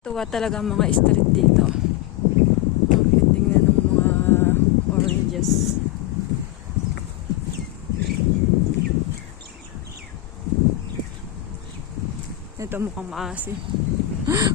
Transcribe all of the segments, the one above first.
Tuwa talaga ang mga street dito. Ang tingnan ng mga oranges. Ito mukhang maasim.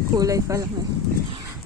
Kulay pa lang eh.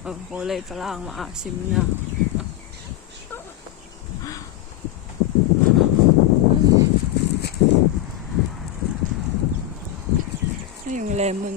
Oh, kulay pa lang, maasim na. Ay, yung lemon.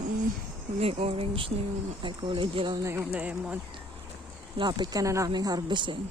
May orange na yung, ay kulay dilaw na yung lemon. Lapit ka na naming harvestin.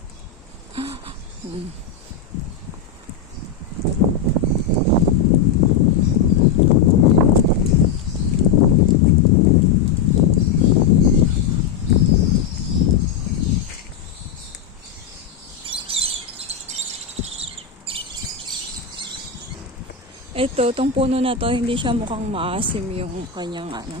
Ito, itong puno na to, hindi siya mukhang maasim yung kanyang ano.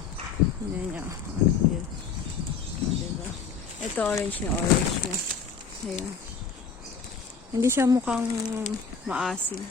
Hindi niya. Diba? Ito orange na. Ayan. Hindi siya mukhang maasim.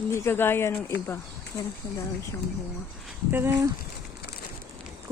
Hindi kagaya ng iba. Pero madami siyang bunga. Pero,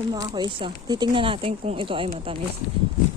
kumuha ako isa. Titingnan natin kung ito ay matamis.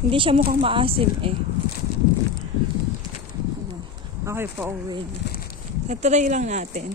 Hindi siya mukhang maasim eh. Okay, pa-uwi. Try lang natin.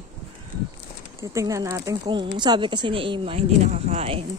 Titingnan natin kung sabi kasi ni Ima hindi nakakain.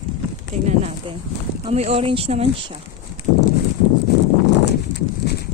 Tingnan natin. May orange naman siya.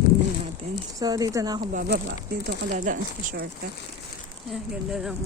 Tingnan natin. So dito na ako bababa. Dito ako dadaan sa shortcut. Ganda ng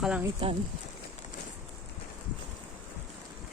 kalangitan.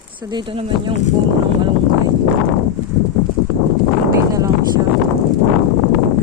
So dito naman yung puno ng malunggay. Kunti na lang siya.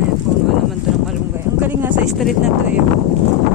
Ayan, puno naman to ng malunggay. Ang galing nga sa street na to eh.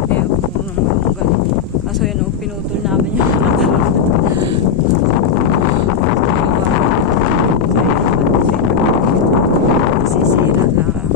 Ayan, puno ng malunggay. Kaso yun o, pinutol namin yung sisira lang.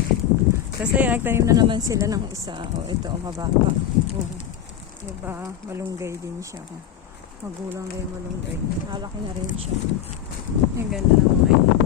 Kasi nagtanim na naman sila ng isa. O ito, mababa. O, diba, malunggay din siya. Magulang na yung malunggay. Halaki na rin siya. Ang ganda ng mga ito.